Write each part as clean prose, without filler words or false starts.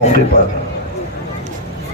موقع پر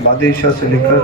بادشاہ سے لے کر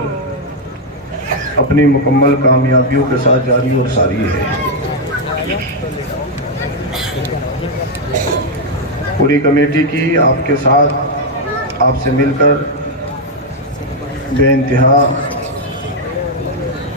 اپنی مکمل کامیابیوں کے ساتھ جاری اور ساری ہے۔ پوری کمیٹی کی آپ کے ساتھ آپ سے مل کر بے انتہا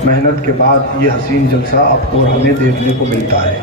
محنت کے بعد یہ حسین جلسہ آپ کو اور ہمیں دیکھنے کو ملتا ہے۔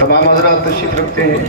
تمام حضرات تشریف رکھتے ہیں،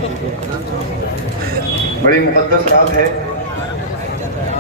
بڑی مقدس رات ہے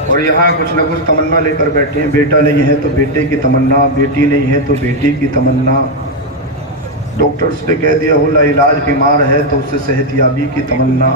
اور یہاں کچھ نہ کچھ تمنا لے کر بیٹھے ہیں۔ بیٹا نہیں ہے تو بیٹے کی تمنا، بیٹی نہیں ہے تو بیٹی کی تمنا، ڈاکٹرز نے کہہ دیا ہو لا علاج بیمار ہے تو اس سے صحت یابی کی تمنا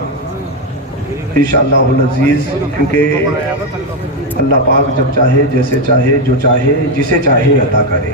انشاءاللہ العزیز، کیونکہ اللہ پاک جب چاہے، جیسے چاہے، جو چاہے، جسے چاہے عطا کرے۔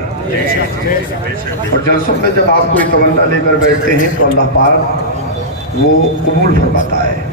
اور جلسوں میں جب آپ کوئی تمنا لے کر بیٹھتے ہیں تو اللہ پاک وہ قبول فرماتا ہے۔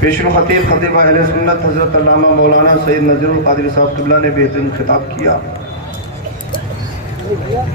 پیشرو خطیب اہل سنت حضرت علامہ مولانا سید نذیر القادری صاحب قبلہ نے بہترین خطاب کیا۔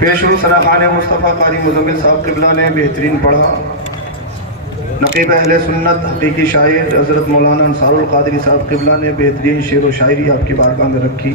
پیشرو سراخان مصطفیٰ قاری مزمل صاحب قبلہ نے بہترین پڑھا۔ نقیب اہل سنت حقیقی شاعر حضرت مولانا انصار القادری صاحب قبلہ نے بہترین شعر و شاعری آپ کی بارگاہ میں رکھی۔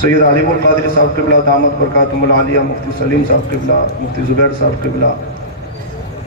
سید علیم القادری صاحب قبلہ دامت برکاتہم العالیہ، مفتی سلیم صاحب قبلہ، مفتی زبیر صاحب قبلہ،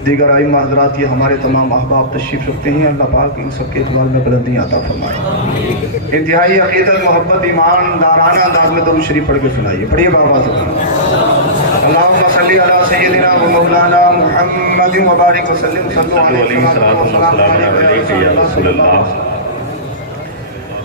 دیگر ائمہ حضرات، یہ ہمارے تمام احباب تشریف رکھتے ہیں۔ اللہ پاک ان سب کے اقبال میں بلندی عطا فرمائے۔ انتہائی عقیدت، محبت، ایمان دارانہ انداز میں درود شریف پڑھ کے سنائیے، پڑھیے بار سے۔ اللہم صلی علی سیدنا و مولانا محمد وبارک وسلم، صلو علیہ وسلم علیہ رسول اللہ۔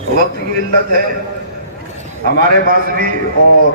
وقت کی علت ہے ہمارے پاس بھی اور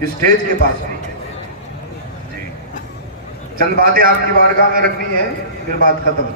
اسٹیج کے پاس بھی، چند باتیں آپ کی بارگاہ میں رکھنی ہے، پھر بات ختم۔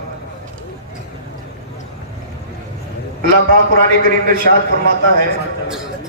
اللہ پاک قرآن کریم میں ارشاد فرماتا ہے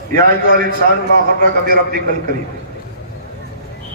یا ایھا الانسان ما غرک بربک الکریم،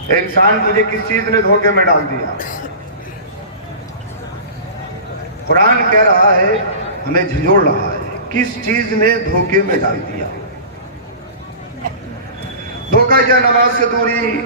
اے انسان تجھے کس چیز نے دھوکے میں ڈال دیا؟ قرآن کہہ رہا ہے، ہمیں جھنجھوڑ رہا ہے، کس چیز نے دھوکے میں ڈال دیا؟ دھوکہ یا نماز سے دوری،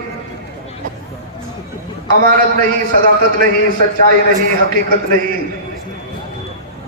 امانت نہیں، صداقت نہیں، سچائی نہیں، حقیقت نہیں،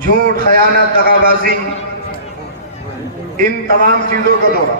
جھوٹ، خیانت، دغابازی، ان تمام چیزوں کا دورہ۔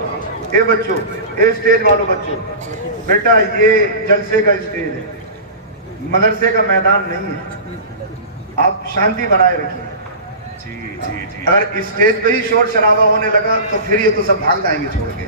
اے بچوں، اے اسٹیج والوں بچوں، بیٹا یہ جلسے کا اسٹیج ہے، مدرسے کا میدان نہیں ہے، آپ شانتی بنائے رکھیے۔ اگر اسٹیج پہ ہی شور شرابہ ہونے لگا تو پھر یہ تو سب بھاگ جائیں گے چھوڑ کے۔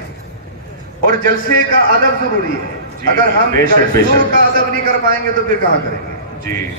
اور جلسے کا ادب ضروری ہے، اگر ہم جلسوں کا ادب نہیں کر پائیں گے تو پھر کہاں کریں گے؟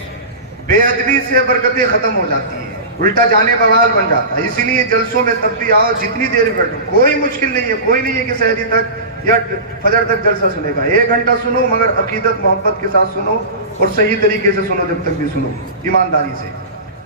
بے ادبی سے برکتیں ختم ہو جاتی ہیں، الٹا جانے بوال بن جاتا ہے۔ اسی لیے جلسوں میں تب بھی آؤ، جتنی دیر بیٹھو، کوئی مشکل نہیں ہے، کوئی نہیں ہے کہ سحری تک یا فجر تک جلسہ سنے گا۔ 1 گھنٹہ سنو، مگر عقیدت محبت کے ساتھ سنو اور صحیح طریقے سے سنو، جب تک بھی سنو ایمانداری سے،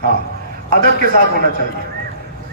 ہاں ادب کے ساتھ ہونا چاہیے۔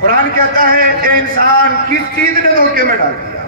قرآن کہتا ہے اے انسان کس چیز نے دھوکے میں ڈال دیا؟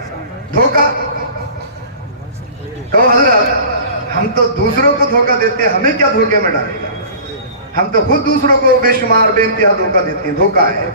دھوکہ تو حضرت ہم تو دوسروں کو دھوکہ دیتے ہیں، ہمیں کیا دھوکے میں ڈالے گا؟ ہم تو خود دوسروں کو بے شمار بے انتہا دھوکہ دیتے ہیں۔ دھوکہ ہے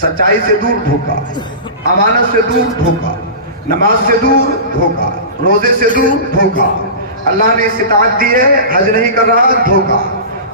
سچائی سے دور دھوکہ، امانت سے دور دھوکہ، نماز سے دور دھوکہ، روزے سے دور دھوکہ۔ اللہ نے استطاعت دی ہے، حج نہیں کر رہا، دھوکہ۔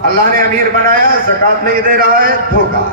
اللہ نے امیر بنایا، زکوٰۃ نہیں دے رہا ہے، دھوکہ۔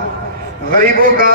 غریبوں کا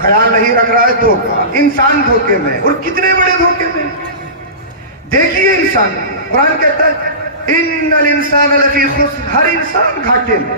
خیال نہیں رکھ رہا ہے، دھوکہ۔ انسان دھوکے میں، اور کتنے بڑے دھوکے میں۔ دیکھیے انسان، قرآن کہتا ہے ان الانسان لفی خسر، ہر انسان گھاٹے میں۔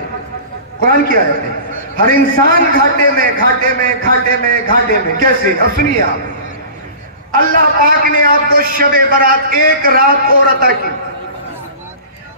قرآن کی آیت ہے، ہر انسان گھاٹے میں، گھاٹے میں، گھاٹے میں، گھاٹے میں۔ کیسے؟ اب سنیے آپ، اللہ پاک نے آپ کو شب برات 1 رات اور عطا کی۔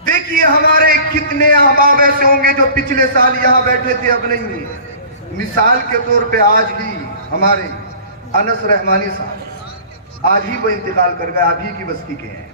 دیکھیے ہمارے کتنے احباب ایسے ہوں گے جو پچھلے سال یہاں بیٹھے تھے، اب نہیں ہیں۔ مثال کے طور پہ آج ہی ہمارے انس رحمانی صاحب، آج ہی وہ انتقال کر گئے، آپ ہی کی بستی کے ہیں۔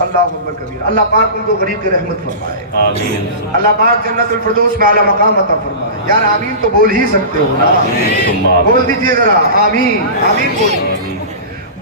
اللہ اکبر کبیر۔ اللہ پاک ان کو غریب کی رحمت فرمائے، آمین۔ اللہ پاک جنت الفردوس میں اعلیٰ مقام عطا فرمائے۔ یار آمین تو بول ہی سکتے ہو نا، بول دیجئے ذرا آمین، آمین بولیے۔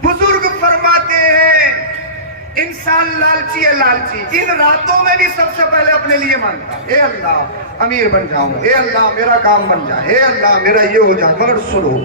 بزرگ فرماتے ہیں انسان لالچی ہے، لالچی ان راتوں میں بھی سب سے پہلے اپنے لیے مانگتا، اے اللہ امیر بن جاؤں، اے اللہ میرا کام بن جائے، اے اللہ میرا یہ ہو جائے۔ مگر سنو،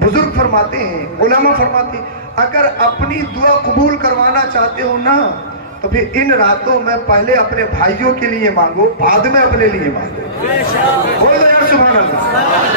بزرگ فرماتے ہیں، علماء فرماتے ہیں، اگر اپنی دعا قبول کروانا چاہتے ہو نا तो फिर इन रातों में पहले अपने भाइयों के लिए मांगो, बाद में अपने लिए मांगो। बोल दो यार सुभान अल्लाह।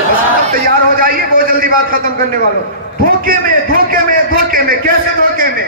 बस आप तैयार हो जाइए, बहुत जल्दी बात खत्म करने वालों। धोखे में धोखे में धोखे में, कैसे धोखे में?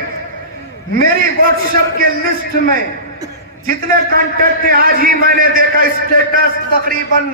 मेरी व्हाट्सएप के लिस्ट में जितने कांटेक्ट थे, आज ही मैंने देखा स्टेटस, तकरीबन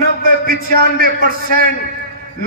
90-95%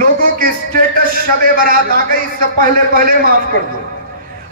लोगों के स्टेटस शबे बारात आ गई, इससे पहले माफ कर दो।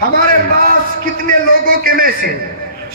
हमारे पास कितने लोगों के मैसेज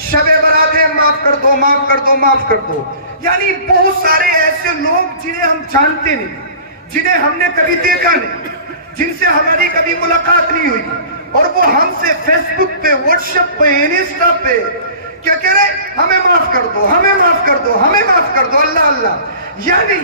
शबे बारात है, माफ कर दो, माफ कर दो, माफ कर दो। यानी बहुत सारे ऐसे लोग जिन्हें हम जानते नहीं, जिन्हें हमने कभी देखा नहीं, जिनसे हमारी कभी मुलाकात नहीं हुई, और वो हमसे फेसबुक पे, व्हाट्सएप पे, इंस्टा पे क्या कह रहे? हमें माफ कर दो, हमें माफ कर दो, हमें माफ कर दो। अल्लाह अल्लाह। यानी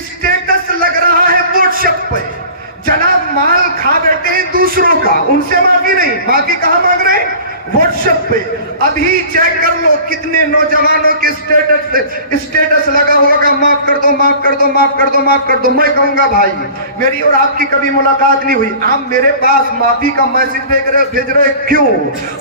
स्टेटस लग रहा है व्हाट्सएप पे, जनाब माल खा बैठे हैं दूसरों का, उनसे माफी नहीं। माफी कहां मांग रहे हैं? व्हाट्सएप पे। अभी चेक कर लो कितने नौजवानों के स्टेटस लगा होगा, माफ कर दो, माफ कर दो, माफ कर दो, माफ कर दो। मैं कहूंगा भाई, मेरी और आपकी कभी मुलाकात नहीं हुई, आप मेरे पास माफी का मैसेज भेज रहे हो, क्यों?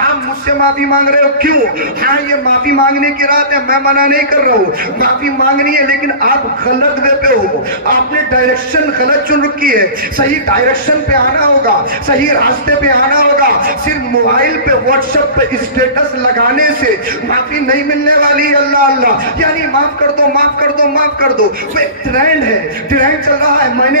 आप मुझसे माफी मांग रहे हो, क्यों? हाँ, ये माफी मांगने की रात है, मैं मना नहीं कर रहा हूँ, माफी मांगनी है, लेकिन आप गलत वे पे हो, आपने डायरेक्शन गलत चुन रखी है। सही डायरेक्शन पे आना होगा, सही रास्ते पे आना होगा। सिर्फ मोबाइल पे, व्हाट्सएप पे स्टेटस लगाने से माफी नहीं मिलने वाली। अल्लाह अल्लाह। यानी माफ कर दो, माफ कर दो, माफ कर दो। वो एक ट्रेंड है, ट्रेंड चल रहा है, मैंने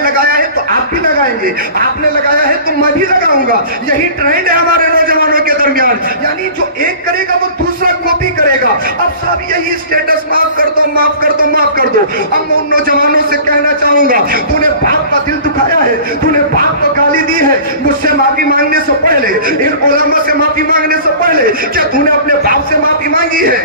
लगाया है तो आप भी लगाएंगे, आपने लगाया है तो मैं भी लगाऊंगा। यही ट्रेंड है हमारे नौजवानों के दरमियान। यानी जो एक करेगा वो दूसरा कॉपी करेगा। अब सब यही स्टेटस, माफ कर दो, माफ कर दो, माफ कर दो। अब मैं उन नौजवानों से कहना चाहूंगा, तूने बाप का दिल दुखाया है, तूने बाप को गाली दी है, मुझसे माफी मांगने से पहले, इन उलमा से माफी मांगने से पहले क्या तूने अपने बाप से माफी मांगी है?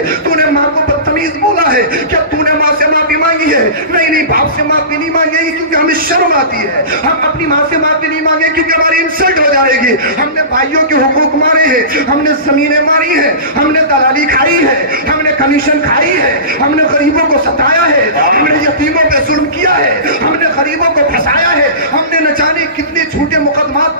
तूने माँ को बदतमीज बोला है, क्या तूने माँ से माफी मांगी है? नहीं नहीं, बाप से माफी नहीं मांगेगी क्योंकि हमें शर्म आती है। हम अपनी माँ से माफी नहीं मांगे क्योंकि हमारी इंसल्ट हो जाएगी। हमने भाइयों के हुकूक मारे हैं, हमने जमीनें मारी है, हमने दलाली खाई है, हमने कमीशन खाई है, हमने गरीबों को सताया है, हमने यतीमों पे जुल्म किया है, हमने गरीबों को फंसाया है, हमने न जाने कितने झूठे मुकदमात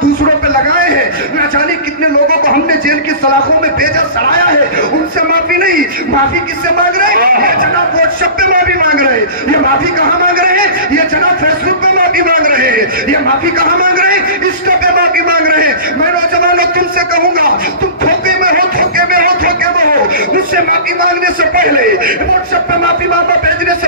दूसरों पे लगाए हैं, न जाने कितने लोगों को हमने जेल की सलाखों में भेजा, सड़ाया है। उनसे माफी नहीं, माफी किससे मांग रहे हैं? ये जनाब व्हाट्सएप पे माफी मांग रहे हैं। ये माफी कहां मांग रहे हैं? ये जनाब फेसबुक पे माफी मांग रहे हैं। ये माफी कहां मांग रहे हैं? इंस्टा पे माफी मांग रहे हैं। मैं नौजवानों तुमसे कहूंगा, तुम धोखे में हो, धोखे में हो, धोखे में हो। मुझसे माफी मांगने से पहले, व्हाट्सएप पे माफी नामा भेजने से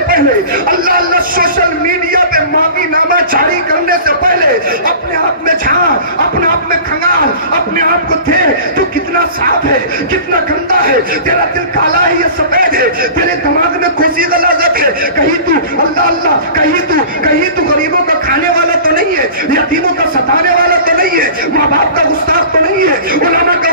पहले, अल्लाह अल्लाह सोशल मीडिया पे माफी नामा जारी करने से पहले अपने आप में झांक, अपने आप में खंगाल, अपने आप को देख, तू कितना साफ है, कितना गंदा है, तेरा दिल काला है या सफेद है, तेरे दिमाग में खुशी का लज्जत है, कहीं तू अल्लाह अल्लाह, कहीं तू गरीबों का खाने वाला तो नहीं है, यतीमों का सताने वाला तो नहीं है, माँ बाप का गुस्ताख तो नहीं है, उलमा का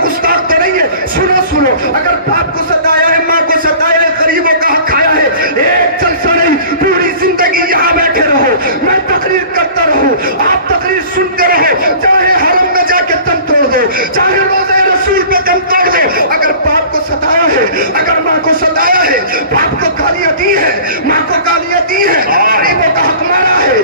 गुस्ताख तो नहीं है। सुनो सुनो, अगर बाप को सताया है, माँ को सताया है, गरीबों का हक खाया है, एक जलसा नहीं, पूरी जिंदगी यहाँ बैठे रहो, मैं तकरीर करता रहूं, आप तकरीर सुनते रहो, चाहे हरम में जाके दम तोड़ दो, चाहे रोज़े रसूल पे दम तोड़ दो। अगर बाप को सताया है, अगर माँ को सताया है, बाप को गालियां दी है, माँ को गालियां दी है, गरीबों का हक मारा है,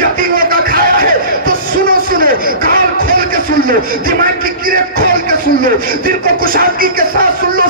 यतीमों का खाया है, तो सुनो सुनो, कान खोल के सुन लो, दिमाग की कीरें खोल के सुन लो, दिल को कुशादगी के साथ सुन लो,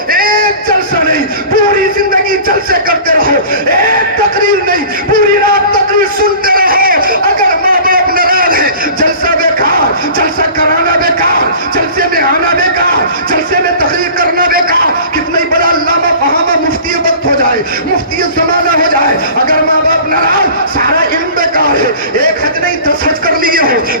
एक जलसा नहीं, पूरी जिंदगी जलसे करते रहो, एक तकरीर नहीं, पूरी रात तकरीर सुनते रहो। अगर माँ बाप नाराज है, जलसा बेकार, जलसा कराना बेकार, जलसे में आना बेकार, जलसे में तकरीर करना बेकार। कितना ही बड़ा अल्लामा फहामा मुफ्ती वक्त हो जाए, मुफ्ती जमाना हो जाए, अगर माँ बाप नाराज, सारा इल्म बेकार है। एक हज नहीं 10 हज कर लिए हो,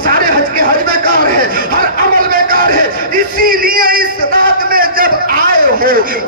सारे हज के हज बेकार है, हर अमल बेकार है। इसीलिए इस रात में जब आए हो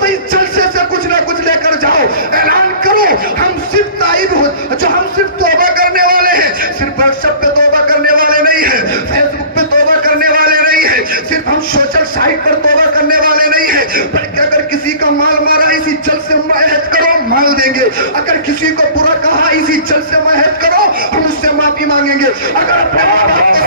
तो इस जलसे से कुछ ना कुछ लेकर जाओ, ऐलान करो, हम सिर्फ ताइब हो, जो हम सिर्फ तौबा करने वाले हैं, सिर्फ व्हाट्सएप पे तौबा करने वाले नहीं है, फेसबुक पे तौबा करने वाले नहीं है, सिर्फ हम सोशल साइट पर तौबा करने वाले नहीं है, बल्कि अगर किसी का माल मारा, इसी जल से महत करो, माल देंगे। अगर किसी को बुरा कहा, इसी जल से महत करो, हम उससे माफी मांगेंगे। अगर अपने माँ बाप को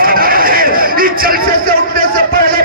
सताया है, इस जलसे से उठने से पहले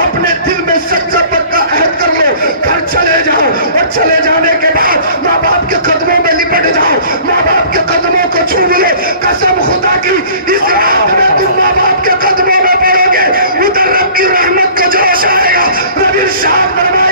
अपने दिल में सच्चा पक्का अहद कर लो, घर चले जाओ, और चले जाने के बाद माँ बाप के कदमों में लिपट जाओ, माँ बाप के कदमों को छू लो। कसम खुदा की, इस रात में तुम माँ बाप के कदमों में पड़ोगे, उधर रब की रहमत का जोश आएगा। रब इरशाद फरमाए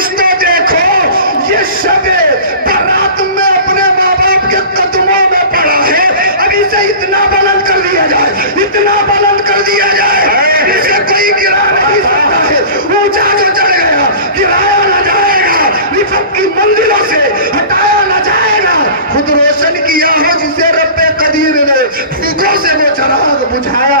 की मंजिलों से हटाया न जाएगा। खुद रोशन किया हो जिसे रब्बे कदीर ने, फूकों से वो चराग बुझाया।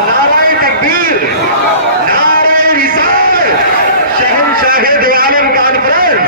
नाराए तकबीर, नाराए रिसालत, शहंशाहे दो आलम कॉन्फ्रेंस,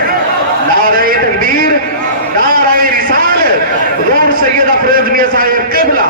नाराए तकबीर, नाराए रिसालत, हुजूर सैयद अफरोज मियां साहिब क़िबला।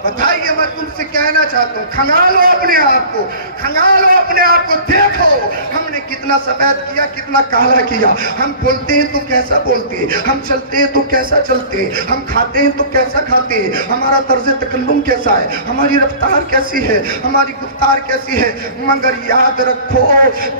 बताइए, मैं तुमसे कहना चाहता हूँ, खंगालो अपने आप को, खंगालो अपने आप को, देखो हमने कितना सफेद किया, कितना काला किया। हम बोलते हैं तो कैसा बोलते हैं, हम चलते हैं तो कैसा चलते हैं, हम खाते हैं तो कैसा खाते हैं, हमारा तर्ज तकल्लुम कैसा है, हमारी रफ्तार कैसी है, हमारी गुफ्तार कैसी है। मगर याद रखो,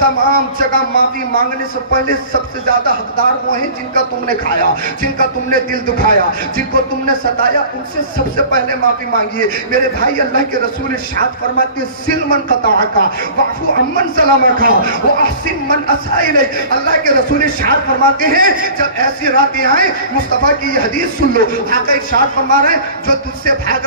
तमाम जगह माफी मांगने से पहले सबसे ज्यादा हकदार वो हैं जिनका तुमने खाया, जिनका तुमने दिल दुखाया, जिनको तुमने सताया, उनसे सबसे पहले माफी मांगिए। मेरे भाई, अल्लाह के रसूल इरशाद फरमाते हैं, सिल मन क़ताअका वअफ़ु अम्मन ज़लमका व अहसिन मन असा इलैक। अल्लाह के रसूल इरशाद फरमाते हैं, जब ऐसी रातें आए, मुस्तफ़ा की ये हदीस सुन लो। आका इरशाद फरमा रहे हैं, जो तुझसे भाग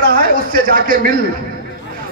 रहा है उससे जाके मिल,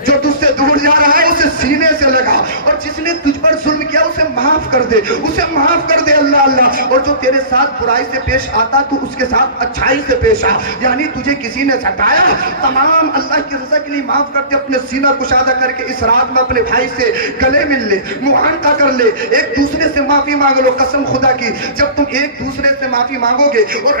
जो तुझसे दूर जा रहा है उसे सीने से लगा, और जिसने तुझ पर जुल्म किया उसे माफ कर दे, उसे माफ कर दे। अल्लाह अल्लाह। और जो तेरे साथ बुराई से पेश आता तो उसके साथ अच्छाई से पेश आ। यानी तुझे किसी ने सताया, तमाम अल्लाह की रज़ा के लिए माफ करते, अपने सीना कुशादा करके इस रात में अपने भाई से गले मिल ले, मुआनका कर ले, एक दूसरे से माफी मांग लो। कसम खुदा की, जब तुम एक दूसरे से माफी मांगोगे और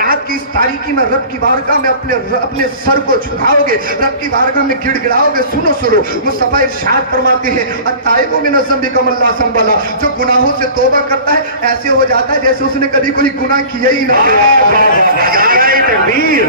रात की इस तारीकी में रब की बारगाह में अपने सर को झुकाओगे, रब की बारगाह में गिड़गिड़ाओगे, सुनो मुस्तफा इरशाद फरमाते हैं, अत्ताइबु मिन ज़ंबि कमल्ला संबला, जो गुनाहों से तौबा करता है ऐसे हो जाता है जैसे उसने कभी कोई गुनाह किया ही ना। नारे तकबीर,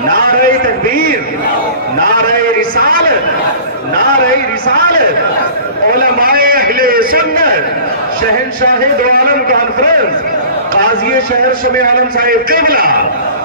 नारे तकबीर, नारे रिसालत, नारे रिसालत। उलमाए अहले सुन्नत, शहंशाहे दो आलम कॉन्फ्रेंस, काज़ी शहर शमे आलम साहिब क़िबला,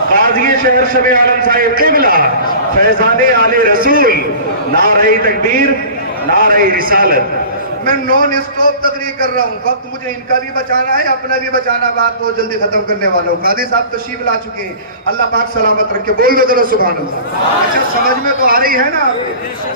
काज़ी शहर शमे आलम साहिब क़िबला, फैज़ाने आले रसूल, नारे तकबीर, नारे रिसालत। मैं नॉन स्टॉप तकरीर कर रहा हूँ, वक्त मुझे इनका भी बचाना है, अपना भी बचाना, बात बहुत जल्दी खत्म करने वाला हूँ। कादी साहब तशरीफ ला चुके हैं, अल्लाह पाक सलामत रखे। बोल दो जरा सुभान अल्लाह। अच्छा, समझ में तो आ रही है ना,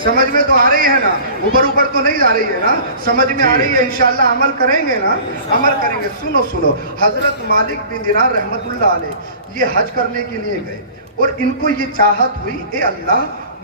समझ में तो आ रही है ना, ऊपर ऊपर तो नहीं आ रही है ना, समझ में आ रही है। इंशाअल्लाह अमल करेंगे ना, अमल करेंगे। सुनो सुनो, हजरत मालिक बिन दिनार रहमतुल्लाह अलैह ये हज करने के लिए गए, और इनको ये चाहत हुई, ए अल्लाह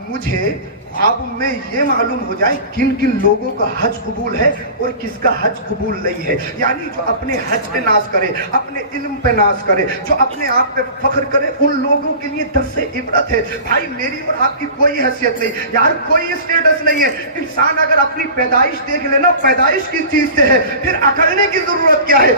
मुझे ख्वाब में ये मालूम हो जाए किन किन लोगों का हज कबूल है और किसका हज कबूल नहीं है। यानी जो अपने हज पे नाज करे, अपने इल्म पे नाज करे, जो अपने आप पे फख्र करे, उन लोगों के लिए दर्से इबरत है। भाई, मेरी और आपकी कोई हैसियत नहीं यार, कोई स्टेटस नहीं है। इंसान अगर अपनी पैदाइश देख लेना, पैदाइश किस चीज से है, फिर अकड़ने की जरूरत क्या है,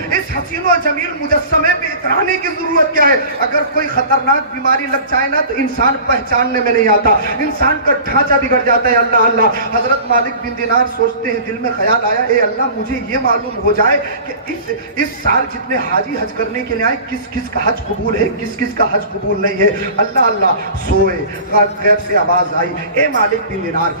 इस हसीन और जमील मुजस्समे पे इतराने की जरूरत क्या है। अगर कोई खतरनाक बीमारी लग जाए ना तो इंसान पहचानने में नहीं आता, इंसान का ढांचा बिगड़ जाता है। अल्लाह अल्लाह। हजरत मालिक बिन दिनार सोचते हैं, दिल में ख्याल आया, ए अल्लाह मुझे ये मालूम हो जाए कि इस साल जितने हाजी हज करने के लिए आए, किस किस का हज कबूल है, किस किस का हज कबूल नहीं है। अल्लाह अल्लाह। सोए, गैब से आवाज आई, ए मालिक बिन दिनार,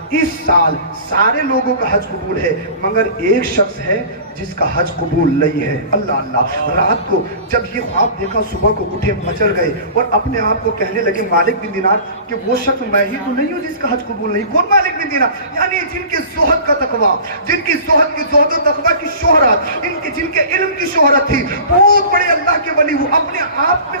इस साल सारे लोगों का हज कबूल है, मगर एक शख्स है जिसका हज कबूल नहीं है। अल्लाह अल्लाह। रात को जब ये ख्वाब देखा, सुबह को उठे, मचल गए और अपने आप को कहने लगे, मालिक बिन दिनार कि वो शख्स मैं ही तो नहीं हूँ जिसका हज कबूल नहीं। कौन मालिक बिन दिनार? यानी जिनके ज़ोहद का तकवा, जिनकी ज़ोहद की ज़ोहद और तकवा की शोहरत, इनके जिनके इल्म की शोहरत थी, बहुत बड़े अल्लाह के वली, वो अपने आप में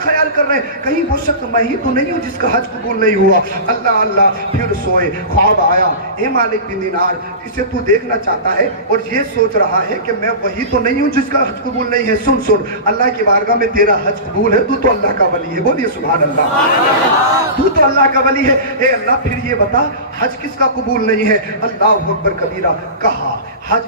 ख्याल कर रहे हैं कहीं वो शख्स मैं ही तो नहीं हूँ जिसका हज कबूल नहीं हुआ। अल्लाह अल्लाह। फिर सोए, ख्वाब आया, ए मालिक बिन दिनार, इसे तू देखना चाहता है और ये सोच रहा है कि मैं वही तो नहीं हूँ जिसका हज कबूल नहीं है। सुन सुन, अल्लाह की बारगाह में तेरा हज कबूल है, तू तो अल्लाह का वली है। बोलिए सुभान अल्लाह। तू तो अल्लाह का वली है। ए अल्लाह, फिर ये बता हज किसका कबूल नहीं है? अल्लाह अकबर कबीरा। कहा हज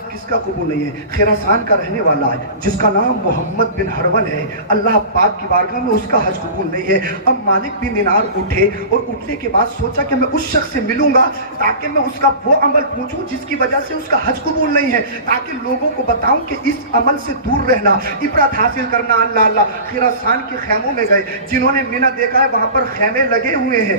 किसका कबूल नहीं है? खिरासान का रहने वाला है जिसका नाम मोहम्मद बिन हरवन है, अल्लाह पाक की बारगाह में उसका हज कबूल नहीं है। अब मालिक बिन दिनार उठे और उठने के बाद सोचा कि मैं उस शख्स से मिलूंगा ताकि मैं उसका वो अमल पूछूं जिसकी वजह से उसका हज कबूल नहीं है, ताकि लोगों को बताऊं कि इस अमल से दूर रहना, इबरत हासिल करना। अल्लाह अल्लाह। खिरासान के खैमों में गए, जिन्होंने मीना देखा है वहां पर खैमे लगे हुए हैं।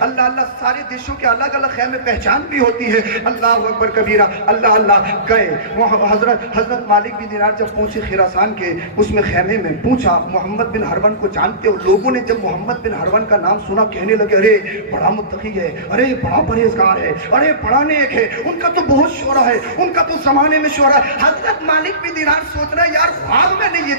अल्लाह अल्लाह। सारे देशों के अलग अलग खैमे पहचान भी होती है। अल्लाह अकबर कबीरा। अल्लाह अल्लाह। गए वहाँ हजरत मालिक बिन दिनार जब पहुंचे खिरासान के उसमें खैमे में, पूछा मोहम्मद बिन हरवन को जानते हो? लोगों ने जब मोहम्मद बिन हरवन का नाम सुना कहने लगे, अरे बड़ा मुत्तकी है, अरे बड़ा परहेजगार है, अरे बड़ा नेक है, उनका तो बहुत शोहरा है, उनका तो जमाने में शोहरा है। हजरत मालिक बिन बिन दीनार सोच रहा है यार ख्वाब मैंने ये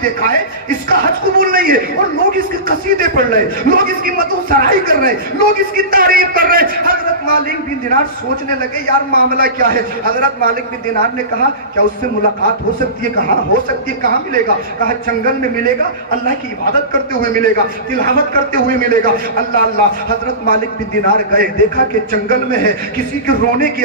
देखा है, इसका हज कबूल नहीं है और लोग इसके कसीदे पढ़ रहे हैं, लोग इसकी मदह सराई कर रहे हैं, लोग इसकी तारीफ कर रहे हैं। हजरत मालिक बिन दीनार सोचने लगे यार मामला क्या है। हजरत मालिक बिन दीनार ने कहा क्या उससे मुलाकात हो सकती है? कहाँ हो सकती है, कहाँ मिलेगा? कहा जंगल में मिलेगा, अल्लाह की इबादत करते हुए मिलेगा, तिलावत करते हुए मिलेगा। अल्लाह अल्लाह। हजरत मालिक बिन दीनार गए, देखा कि जंगल में है, किसी की रोने की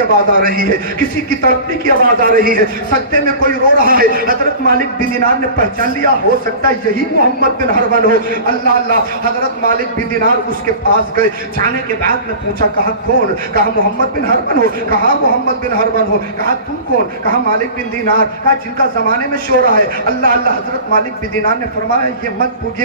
आवाज आ रही है, किसी की तड़पने की आवाज आ रही है, सजदे में कोई रो रहा है। हजरत मालिक बिन दीनार ने पहचान लिया हो सकता है यही मोहम्मद बिन हरवन हो। अल्लाह अल्लाह। हजरत मालिक बिन दीनार उसके पास गए, जाने के बाद में पूछा कहा कौन? कहा मोहम्मद बिन हरवन हो। कहा मोहम्मद बिन हरवन हो। कहा तुम कौन? कहा मालिक बिन दीनार। कहा जिनका जमाने में शोरा है। अल्लाह अल्लाह। हजरत मालिक बिन दीनार ने फरमाया ये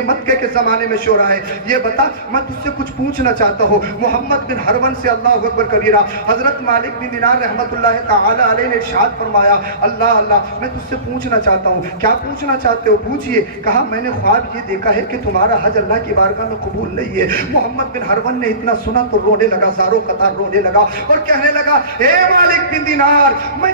मत कह के जमाने में शोरा है, ये बता मैं तुझसे कुछ पूछना चाहता हूँ मोहम्मद बिन हरवन से। अल्लाह अकबर कबीरा। हजरत मालिक बिन दीनार रहमतुल्लाह ताला अलैहि ने इरशाद फरमाया अल्लाह अल्लाह मैं तुझसे पूछना चाहता हूँ। क्या पूछना चाहते हो? पूछिए। कहा मैंने ख्वाब ये देखा है कि तुम्हारा हज अल्लाह की बारगाह में कबूल नहीं है। मोहम्मद बिन हरवन ने इतना सुना तो रोने लगा, ज़ारो कतार रोने लगा और कहने लगा हे मालिक बिन दीनार मैं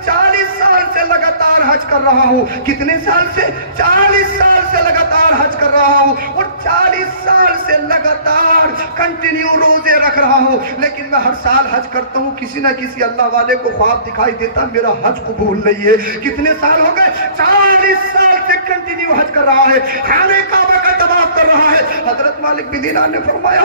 40 साल से लगातार हज कर रहा हूँ। कितने साल से? 40 साल से लगातार हज कर रहा हूँ और 40 साल से लगातार कंटिन्यू रोजे रख रहा हूँ, लेकिन मैं हर साल हज करता हूँ, किसी ना किसी अल्लाह वाले को ख्वाब दिखाई देता मेरा हज कबूल नहीं है। कितने साल हो गए? 40 साल से कंटिन्यू हज कर रहा है, खाने काबा का तवाफ कर रहा है। हजरत मालिक बिन दीनार ने फरमाया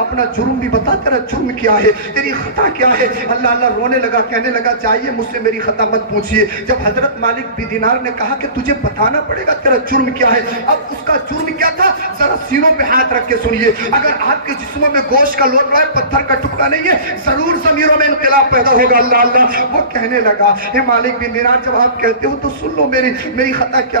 अपना जुर्म भी बता, तेरा जुर्म क्या है, तेरी खता क्या है? अल्लाह अल्लाह। रोने लगा, कहने लगा चाहिए मुझसे मेरी खता मत पूछिए। जब हजरत मालिक बिन दीनार ने कहा कि तुझे बताना पड़ेगा तेरा जुर्म क्या है, अब उसका जुर्म क्या था जरा सीनों पे हाथ रख के सुनिए। अगर आपके जिस्मों में गोश्त का लोट रहा है, पत्थर का टुकड़ा नहीं है, जरूर ज़मीरों में इंक़िलाब पैदा होगा। अल्लाह अल्लाह। वो कहने लगा हे मालिक बिन दीनार जब आप कहते हो तो सुन लो मेरी खता क्या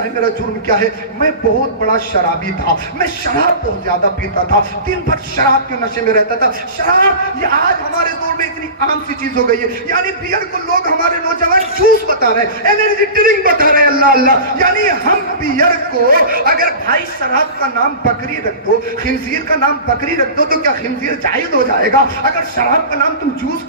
है, मेरा जुर्म क्या है। मैं बहुत बड़ा शराबी था, मैं शराब बहुत ज्यादा पीता था, दिन भर शराब के नशे में रहता था। शराब ये आज हमारे दौर में इतनी आम सी चीज हो गई है, यानी बियर को लोग हमारे नौजवान जूस बता रहे हैं, एनर्जी ड्रिंक बता रहे हैं। अल्लाह अल्लाह। यानी हम बियर को अगर भाई शराब का नाम बकरी रख दो, खिंजीर का नाम बकरी रख दो तो क्या खिंजीर जायज हो जाएगा? अगर शराब का नाम तुम जूस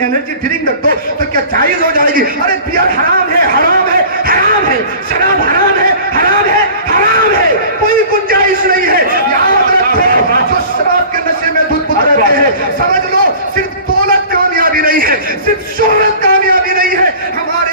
एनर्जी ड्रिंक रख दो तो क्या जायज हो जाएगी? अरे बियर हराम है, हराम है, हराम है, शराब हराम है, हराम है, हराम है, कोई गुंजाइश नहीं है। याद रखो जो शराब के नशे में धुत पुत रहते हैं, समझ लो सिर्फ दौलत कामयाबी नहीं है, सिर्फ शोहरत कामयाबी नहीं है।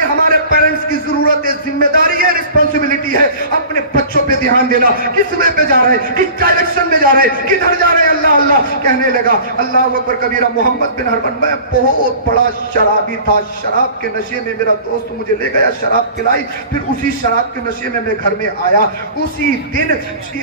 हमारे पेरेंट्स की जरूरत है, जिम्मेदारी है, रिस्पॉन्सिबिलिटी है अपने बच्चों पे ध्यान देना। किस वे पे जा रहे हैं, किस डायरेक्शन में जा रहे हैं, किधर जा रहे हैं? अल्लाह अल्लाह। कहने लगा अल्लाह अकबर कबीरा। मोहम्मद बिन हरवन मैं बहुत बड़ा शराबी था, शराब के नशे में मेरा दोस्त मुझे ले गया, शराब पिलाई, फिर उसी शराब के नशे में मैं घर में आया। उसी दिन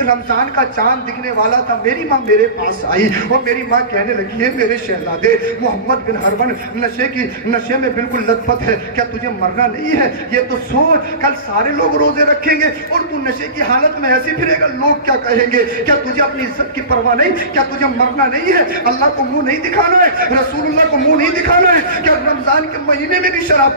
रमजान का चांद दिखने वाला था, मेरी माँ मेरे पास आई और मेरी माँ कहने लगी है मेरे शहजादे मोहम्मद बिन हरवन नशे में बिल्कुल लथपथ है, क्या तुझे मरना नहीं है? ये तो सोच कल सारे लोग रोजे रखेंगे और तू नशे की हालत में ऐसे फिरेगा, लोग क्या कहेंगे? क्या तुझे अपनी इज्जत की परवाह नहीं? क्या तुझे मरना नहीं है? अल्लाह को मुंह नहीं दिखाना है, रसूलुल्लाह को मुंह नहीं दिखाना है? क्या रमजान के महीने में भी शराब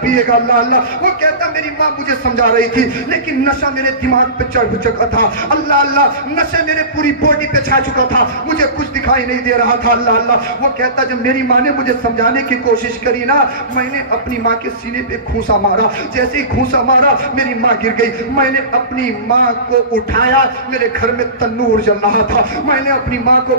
पिएगा? अल्लाह अल्लाह। वो कहता मेरी माँ मुझे समझा रही थी लेकिन नशा मेरे दिमाग पे चढ़ चुका था। अल्लाह अल्लाह। नशे मेरे पूरी बॉडी पे छा चुका था, मुझे कुछ दिखाई नहीं दे रहा था। अल्लाह अल्लाह। वो कहता जब मेरी माँ ने मुझे समझाने की कोशिश करी ना, मैंने अपनी माँ के सीने पे घूंसा मारा, जैसे ही घूंसा मारा मेरी माँ गिर गई। मैंने अपनी माँ को उठाया, मेरे घर में तन्नूर जल रहा था, मैंने अपनी माँ को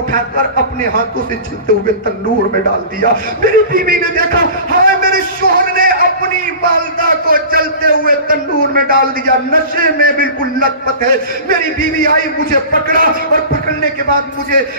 उठाकर अपने हाथों से जलते हुए तन्नूर में डाल दिया। मेरी बीवी ने देखा हाय मेरे शोहर ने अपनी वालिदा को जलते हुए तन्नूर में डाल दिया, नशे में बिल्कुल लथपथ है। मेरी बीवी आई, मुझे पकड़ा और पकड़ने के बाद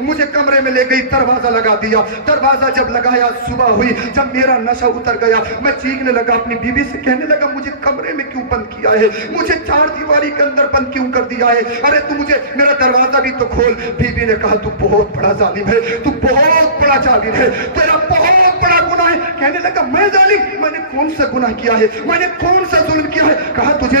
मुझे कमरे में ले गई, दरवाजा लगा दिया। दरवाजा जब लगाया सुबह हुई, जब मेरा नशा उतर गया मैं चीखने लगा, अपनी बीवी से कहने लगा मुझे कमरे में क्यों बंद किया है, मुझे चार दीवारी के अंदर बंद क्यों कर दिया है? अरे तू मुझे मेरा दरवाजा भी तो खोल। बीवी ने कहा तू बहुत बड़ा जालिम है, तू बहुत बड़ा जालिम है, तेरा बहुत बड़ा गुनाह है। कहने लगा मैं जालिम? मैंने कौन सा गुनाह किया है, मैंने कौन सा जुल्म किया है? कहा तुझे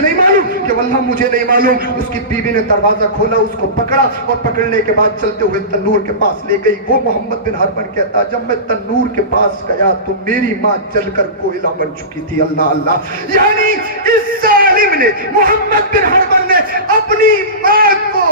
नहीं मालूम? कि वल्लाह मुझे नहीं मालूम। उसकी बीवी ने दरवाजा खोला, उसको पकड़ा और पकड़ने के बाद चलते हुए तन्नूर के पास ले गई। वो मोहम्मद बिन हरवन कहता जब मैं तन्नूर के पास गया तो मेरी माँ जलकर कोयला बन चुकी थी। अल्लाह अल्लाह। यानी इस जालिम ने, मोहम्मद बिन हरवन ने अपनी माँ को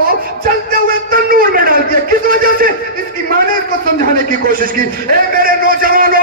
जलते हुए तन्नूर में डाल दिया। किस वजह से? इसकी माँ ने इसको समझाने की कोशिश की। ए मेरे नौजवानों,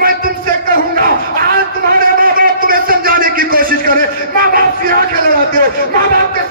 मैं तुमसे कहूंगा आज तुम्हारे माँ बाप तुम्हें समझाने की कोशिश करे, माँ बाप से आंखें लड़ाते हो, माँ बाप के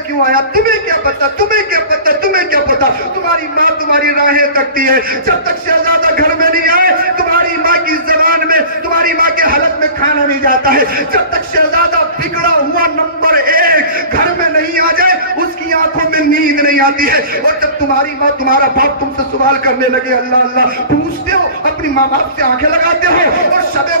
क्यों आया, तुम्हें क्या पता, तुम्हें क्या पता, तुम्हें क्या पता। तुम्हारी माँ तुम्हारी राहें तकती है, जब तक शहजादा घर में नहीं आए तुम्हारी माँ की जबान में, तुम्हारी माँ के हलक में खाना नहीं जाता है। जब तक शहजादा बिगड़ा हुआ नंबर 1 घर में नहीं आ जाए उसकी आंखों में नींद नहीं आती है। और जब तुम्हारी माँ तुम्हारा बाप तुमसे सवाल करने लगे, अल्लाह अल्लाह पूछते हो, अपनी माँ बाप से आंखें लगाते हो, और शबे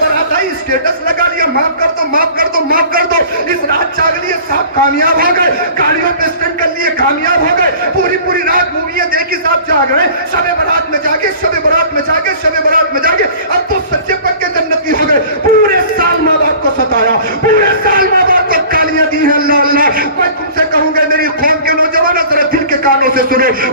बारात आई स्टेटस लगा लिया, माफ कर दो माफ कर दो माफ कर दो। इस रात जाग लिए, साहब कामयाब हो गए, गाड़ियों पे स्टंट कर लिए, कामयाब हो गए, पूरी पूरी रात मूवियां देखी, साहब जाग रहे, शबे बारात में जाके, शबे बारात में जाके, शबे बारात में जाके, अब तो सच्चे पक्के जन्नती हो गए। पूरे साल माँ बाप को सताया, पूरे साल माँ बाप को गालियां दी हैं। अल्लाह अल्लाह, मैं तुमसे कहूंगा मेरी कौम के नौजवान जरा दिल के कानों से सुनो।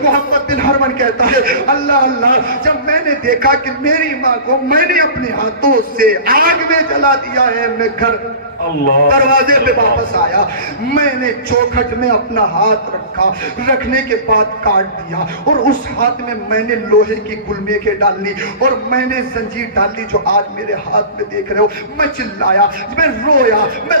मोहम्मद बिन हरमन कहता है, अल्लाह अल्लाह, जब मैंने देखा कि मेरी माँ को मैंने अपने हाथों से आग में जला दिया है, मैं घर दरवाजे पे वापस आया, मैंने चौखट में अपना हाथ रखा, रखने के बाद काट दिया, और उस हाथ में मैंने लोहे की गुलमेखें डाल ली, और मैंने जंजीर डाल ली जो आज मेरे हाथ में देख रहे हो। मैं चिल्लाया, मैं रोया, मैं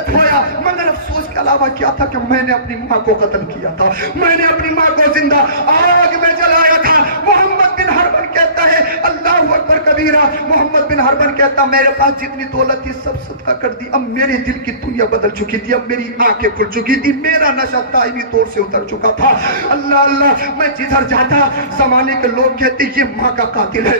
धोया, मगर अफसोस के अलावा क्या था कि मैंने अपनी माँ को कत्ल किया था, मैंने अपनी माँ को जिंदा आग में जलाया था। मोहम्मद बिन हरमन कहता है, अल्लाह अकबर कबीरा, मोहम्मद बिन हरमन कहता, मेरे पास जितनी दौलत थी सब सदका कर दी, अब मेरे दिल की दुनिया बदल चुकी थी, अब मेरी आंखें खुल चुकी थी, मेरा नशा दायमी तौर से उतर चुका था। अल्लाह अल्लाह, मैं जिधर जाता जमाने के लोग कहते ये माँ का कातिल है,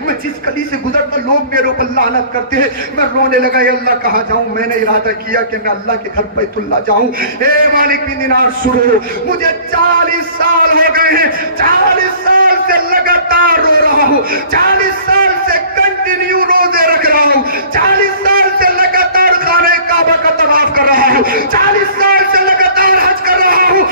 मैं जिस गली से गुजरता लोग मेरे ऊपर लानत करते हैं, मैं रोने लगा, ये अल्लाह कहाँ जाऊं। मैंने इरादा किया कि मैं अल्लाह के घर बैतुल्लाह जाऊं। ए मालिक बिन दिनार सुनो, मुझे 40 साल हो गए हैं, 40 साल से लगातार रो रहा हूं, 40 साल से कंटिन्यू रोजे रख रहा हूं, 40 साल से लगातार खाने काबा का तवाफ कर रहा हूं, 40 साल से लगातार हज कर रहा हूं,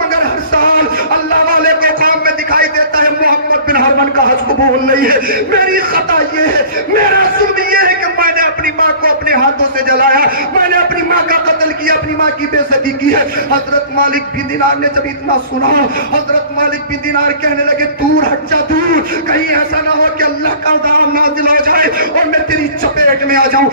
मगर हर साल अल्लाह वाले को काम में दिखाई देता है मोहम्मद बिन हरमन का हज कबूल नहीं है। मेरी खता ये है, मेरा जुल्म ये है कि मैंने अपनी माँ को अपने हाथों से जलाया, मैंने अपनी माँ का कत्ल किया, अपनी माँ की बेइज्जती की है। हजरत मालिक बिन दिनार ने जब इतना सुना, हजरत मालिक बिन दिनार कहने लगे, दूर हट जा दूर, कहीं ऐसा ना हो कि अल्लाह का अज़ाब नाज़िल हो जाए और मैं तेरी चपेट में आ जाऊं।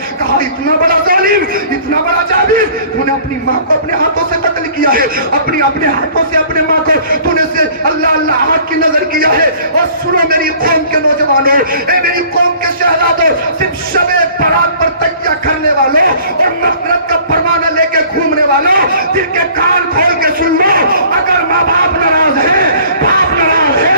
कहा, इतना बड़ा जालिम, इतना बड़ा जाबिर, तूने अपनी माँ को अपने हाथों से कत्ल किया है, अपने हाथों से अपने माँ को तूने से अल्लाह अल्लाह आग की नजर किया है। और सुनो मेरी कौम के नौजवानों, मेरी कौम के शहजादों, सिर्फ शबे बारात पर तकिया करने वालों और मग़फ़िरत का परवाना लेके घूमने वालों, दिल के कान खोल के सुन लो, अगर माँ बाप नाराज है, बाप नाराज है,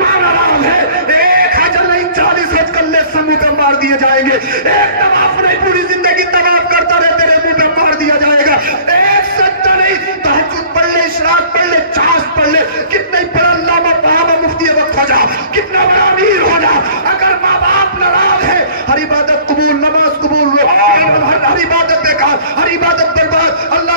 माँ नाराज है, 1 हज नहीं 40 हज कर ले, समूह पे मार दिए जाएंगे। एक तवाफ नहीं, पूरी जिंदगी तवाफ करता रहे, तेरे मुंह पे मार दिया जाएगा। एक सज्जा नहीं, तहज्जुद पढ़ ले, इशराक पढ़ ले, चाश पढ़ ले, कितना ही बड़ा अल्लामा वहाबा मुफ्ती वक्त हो जा, कितना बड़ा अमीर हो जा, अगर माँ बाप नाराज है, हर इबादत कबूल, नमाज कबूल, हर इबादत बेकार, हर इबादत बर्बाद, अल्लाह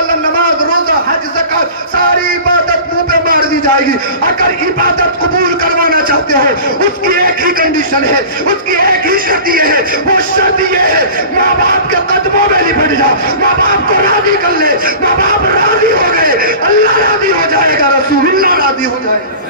अल्लाह, नमाज रोजा हज ज़कात सारी इबादत मुंह पे मार दी जाएगी। अगर इबादत कबूल करवाना चाहते हो, उसकी एक ही कंडीशन है, उसकी एक ही शर्त ये है, वो शर्त ये है, माँ बाप के कदमों में लिपट जा, माँ बाप को राजी कर ले, माँ बाप राजी हो गए, अल्लाह राजी हो जाएगा, रसूलुल्लाह राजी हो जाएगा।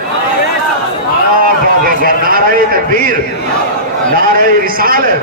नारे तकबीर, नारे रिसालत,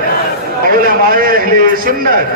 उलमाए अहले सुन्नत,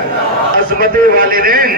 अज़मत वालिदैन,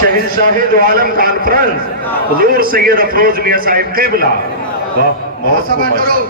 शहंशाह दो आलम कॉन्फ्रेंस, हुजूर सैयद अफरोज मियां साहिब क़िबला। बहुत सबर करो,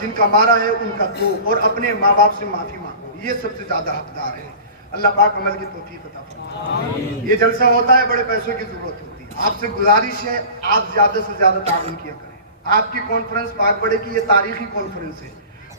जिनका मारा है उनका तो, और अपने माँ बाप से माफी मांगो, ये सबसे ज्यादा हकदार है। अल्लाह पाक अमल की तौफीक अता फरमाए। ये जलसा होता है, बड़े पैसों की जरूरत होती है, आपसे गुजारिश है आप ज्यादा से ज्यादा ताउन किया करें। आपकी कॉन्फ्रेंस पाक बड़े की ये तारीखी कॉन्फ्रेंस है,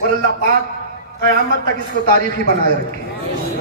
और अल्लाह पाक क़यामत तक इसको तारीखी बनाए रखे।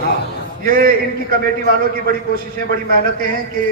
हाँ, ये इनकी कमेटी वालों की बड़ी कोशिशें, बड़ी मेहनतें हैं कि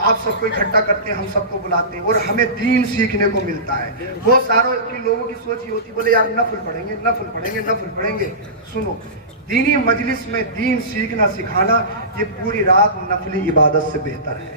आप सबको इकट्ठा करते हैं, हम सबको बुलाते हैं, और हमें दीन सीखने को मिलता है। बहुत सारों की लोगों की सोच ये होती, बोले यार नफल पढ़ेंगे, नफल पढ़ेंगे, नफल पढ़ेंगे। सुनो, दीनी मजलिस में दीन सीखना सिखाना ये पूरी रात नफली इबादत से बेहतर है।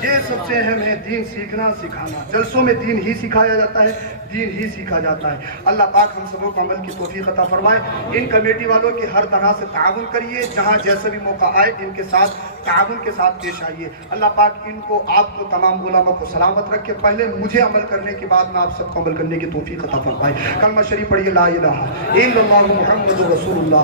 ये सबसे अहम है, दीन सीखना सिखाना। जलसों में दीन ही सिखाया जाता है, दीन ही सीखा जाता है। अल्लाह पाक हम सबों को अमल की तौफीक अता फरमाए। इन कमेटी वालों की हर तरह से ताउन करिए, जहाँ जैसे भी मौका आए इनके साथ ताउन के साथ पेश आइए। अल्लाह पाक इनको, आपको, तमाम उलमा को सलामत रखे। पहले मुझे अमल करने के बाद में आप सबको अमल करने की तौफीक अता फरमाए। कलमा शरीफ पढ़िए, ला इलाहा इल्लल्लाहु मुहम्मदुर रसूलुल्लाह,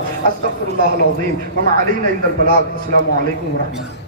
अस्तगफिरुल्लाहल अज़ीम, व मा अलैना इल्लल बलाग। अस्सलामु अलैकुम व रहमतुल्लाह।